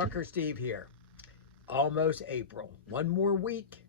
Trucker Steve here. Almost April. One more week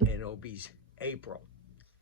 and it'll be April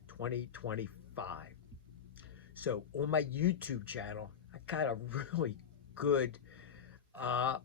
2025. So on my YouTube channel, I got a really good uh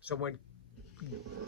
someone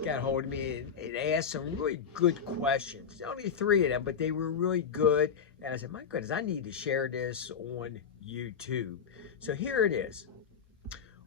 got a hold of me and asked some really good questions. Only three of them, but they were really good. And I said, my goodness, I need to share this on YouTube. So here it is.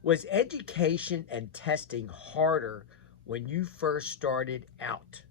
Was education and testing harder when you first started out?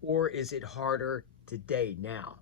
Or is it harder today now?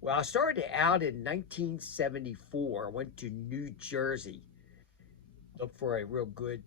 Well, I started out in 1974. I went to New Jersey. Looked for a real good,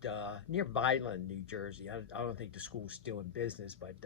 near Vineland, New Jersey. I don't think the school's still in business, but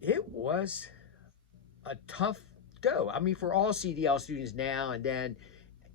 it was a tough go. I mean, for all CDL students now and then,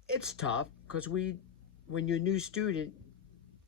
it's tough because when you're a new student,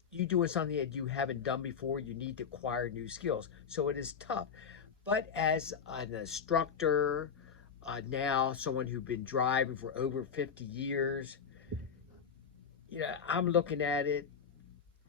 you're doing something that you haven't done before. You need to acquire new skills. So it is tough. But as an instructor, now someone who's been driving for over 50 years, I'm looking at it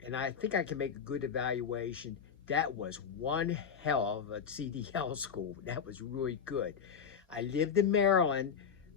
and I think I can make a good evaluation. That was one hell of a CDL school. That was really good. I lived in Maryland,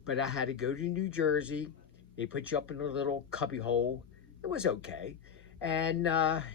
but I had to go to New Jersey. They put you up in a little cubby hole. It was okay. And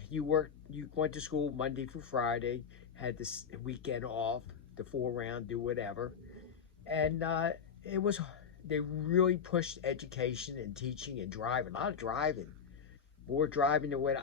you went to school Monday through Friday, had this weekend off, the 4 round, do whatever. And they really pushed education and teaching and driving, a lot of driving, more driving than what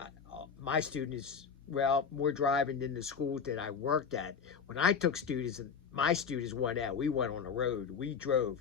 my students, well, more driving than the schools that I worked at. When I took students, and my students went out, we went on the road, we drove.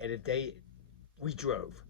And we drove.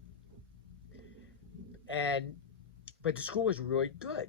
But the school was really good.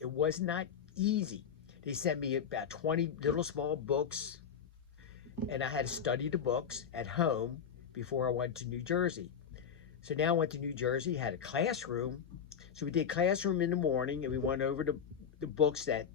It was not easy. They sent me about 20 little small books, and I had to study the books at home before I went to New Jersey. So now I went to New Jersey, had a classroom. So we did classroom in the morning, and we went over the books that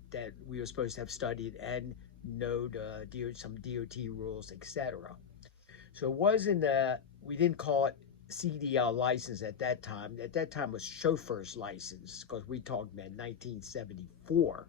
we were supposed to have studied and know some DOT rules, etc. So it wasn't we didn't call it CDL license at that time. At that time it was chauffeur's license because we talked about 1974.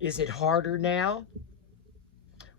Is it harder now?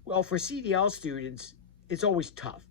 Well, for CDL students, it's always tough.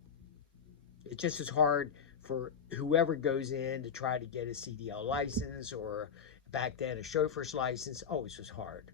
It's just as hard for whoever goes in to try to get a CDL license, or back then a chauffeur's license. Always was hard.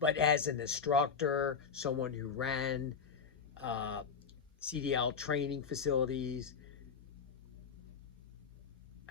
But as an instructor, someone who ran CDL training facilities,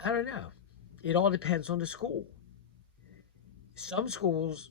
I don't know. It all depends on the school. Some schools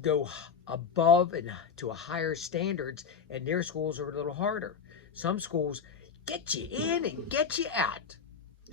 go above and to a higher standards, and their schools are a little harder. Some schools get you in and get you out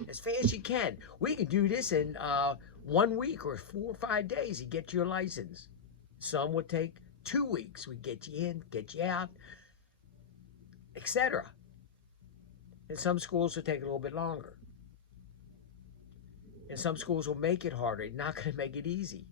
as fast as you can. We can do this in 1 week or 4 or 5 days to get your license. Some would take 2 weeks. We get you in, get you out, etc. And some schools will take a little bit longer. And some schools will make it harder. They're not going to make it easy.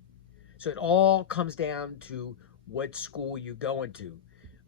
So it all comes down to what school you're going to.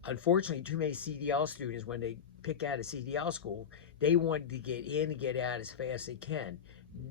Unfortunately, too many CDL students, when they pick out a CDL school, they want to get in and get out as fast as they can.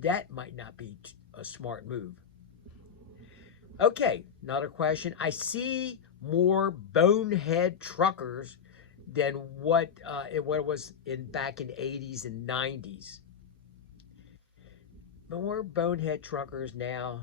That might not be a smart move. Okay, another question. I see more bonehead truckers than what it was back in the 80s and 90s. More bonehead truckers now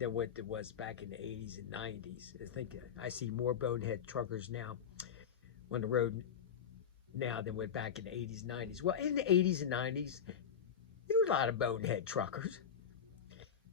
than what it was back in the 80s and 90s. I think I see more bonehead truckers now on the road now than what back in the 80s and 90s. Well, in the 80s and 90s, there were a lot of bonehead truckers.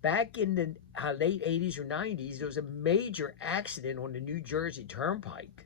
Back in the late 80s or 90s, there was a major accident on the New Jersey Turnpike.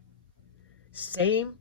Same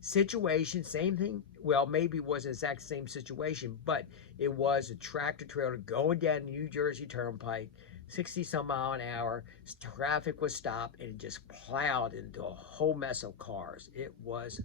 situation, same thing. Well, maybe it wasn't exact same situation, but it was a tractor trailer going down the New Jersey Turnpike, 60 some mile an hour. Traffic was stopped, and it just plowed into a whole mess of cars. It was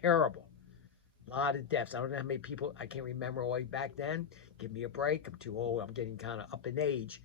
terrible. A lot of deaths. I don't know how many people, I can't remember all back then. Give me a break. I'm too old. I'm getting kind of up in age.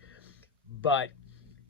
But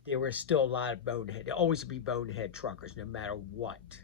there were still a lot of bonehead. There always be bonehead truckers, no matter what.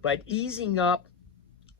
But easing up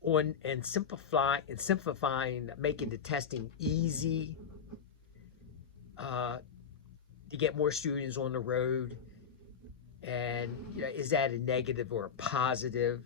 on and simplifying, making the testing easy to get more students on the road? And is that a negative or a positive?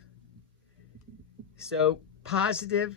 So positive,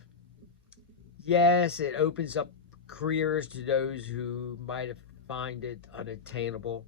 yes, it opens up careers to those who might have find it unattainable.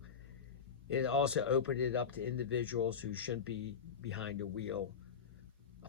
It also opened it up to individuals who shouldn't be behind the wheel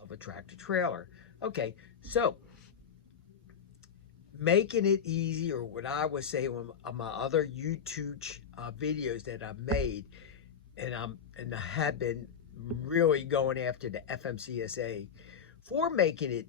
of a tractor trailer. Okay, so making it easy, or what I would say on my other YouTube videos that I've made, and I have been really going after the FMCSA for making it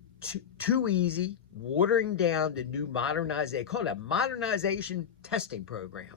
too easy, watering down the new modernization. They call it a modernization testing program,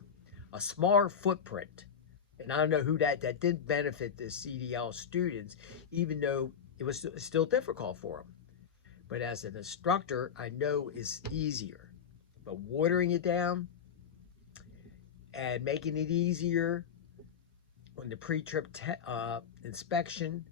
a smaller footprint. And I don't know who that did benefit the CDL students, even though it was still difficult for them. But as an instructor, I know it's easier. But watering it down and making it easier on the pre-trip inspection,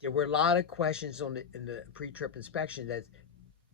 there were a lot of questions in the pre-trip inspection that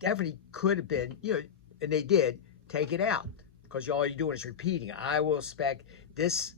definitely could have been, and they did take it out, because all you're doing is repeating. I will spec this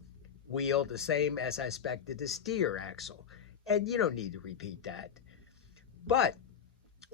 wheel the same as I spec'd the steer axle, and you don't need to repeat that. But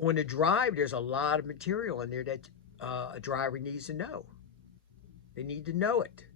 on the drive, there's a lot of material in there that a driver needs to know. They need to know it.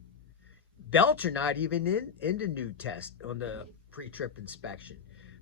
Belts are not even in the new test on the pre-trip inspection.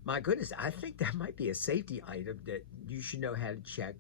My goodness, I think that might be a safety item that you should know how to check,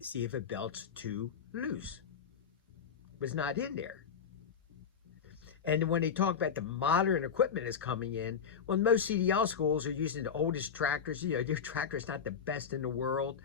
see if a belt's too loose. But it's not in there. And when they talk about the modern equipment is coming in, well, most CDL schools are using the oldest tractors. Their tractor's not the best in the world.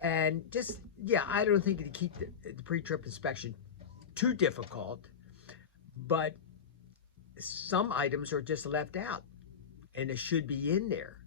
And just, I don't think to keep the pre-trip inspection too difficult, but some items are just left out, and it should be in there,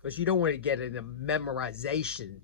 because you don't want to get in a memorization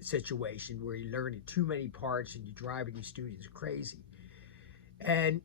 situation where you're learning too many parts and you're driving these students crazy. And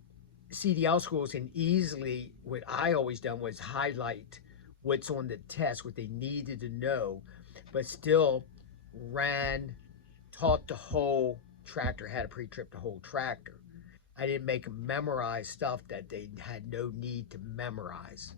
CDL schools can easily, what I always done was highlight what's on the test, what they needed to know, but still taught the whole tractor, how to pre-trip the whole tractor. I didn't make them memorize stuff that they had no need to memorize.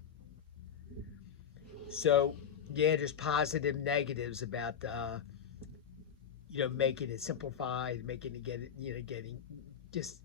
So there's positive, negatives about making it simplified, making it getting just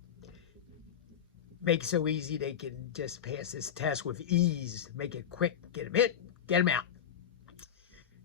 make it so easy they can just pass this test with ease, make it quick, get them in, get them out.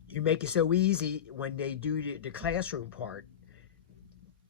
You make it so easy when they do the classroom part.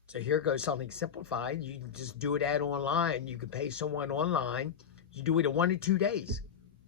So here goes something simplified. You can just do it online. You can pay someone online. You do it in 1 or 2 days.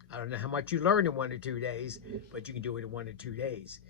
I don't know how much you learn in 1 or 2 days, but you can do it in 1 or 2 days.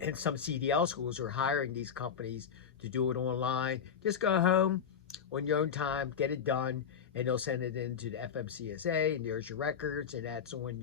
And some CDL schools are hiring these companies to do it online. Just go home on your own time, get it done, and they'll send it into the FMCSA, and there's your records, and that's on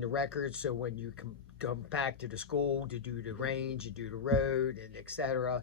the records. So when you come back to the school to do the range, and do the road, and etc.,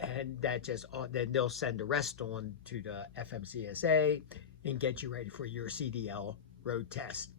and then they'll send the rest on to the FMCSA and get you ready for your CDL road test.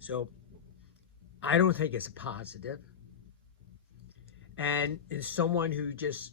So I don't think it's a positive. And as someone who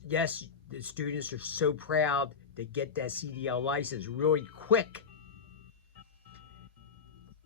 yes, the students are so proud to get that CDL license really quick.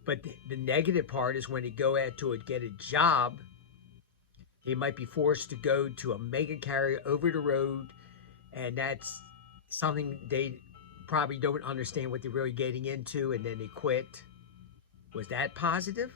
But the negative part is when they go out to get a job, they might be forced to go to a mega carrier over the road, and that's something they probably don't understand what they're really getting into, and then they quit. Was that positive?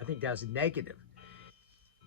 I think that was a negative.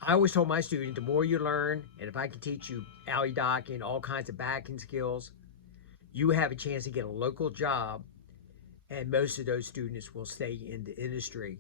I always told my students, the more you learn, and if I can teach you alley docking, all kinds of backing skills, you have a chance to get a local job, and most of those students will stay in the industry.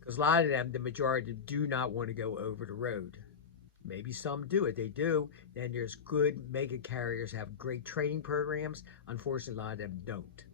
Because a lot of them, the majority, do not want to go over the road. Maybe some do. If they do, then there's good mega carriers have great training programs. Unfortunately, a lot of them don't.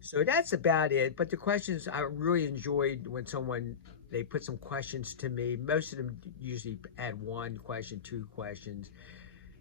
So that's about it. But the questions, I really enjoyed when they put some questions to me. Most of them usually add 1 question, 2 questions.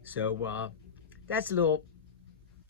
So that's a little,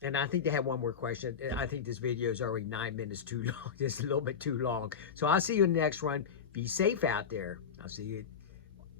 and I think they have 1 more question. I think this video is already 9 minutes too long, just a little bit too long. So I'll see you in the next one. Be safe out there. I'll see you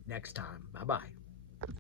next time. Bye-bye.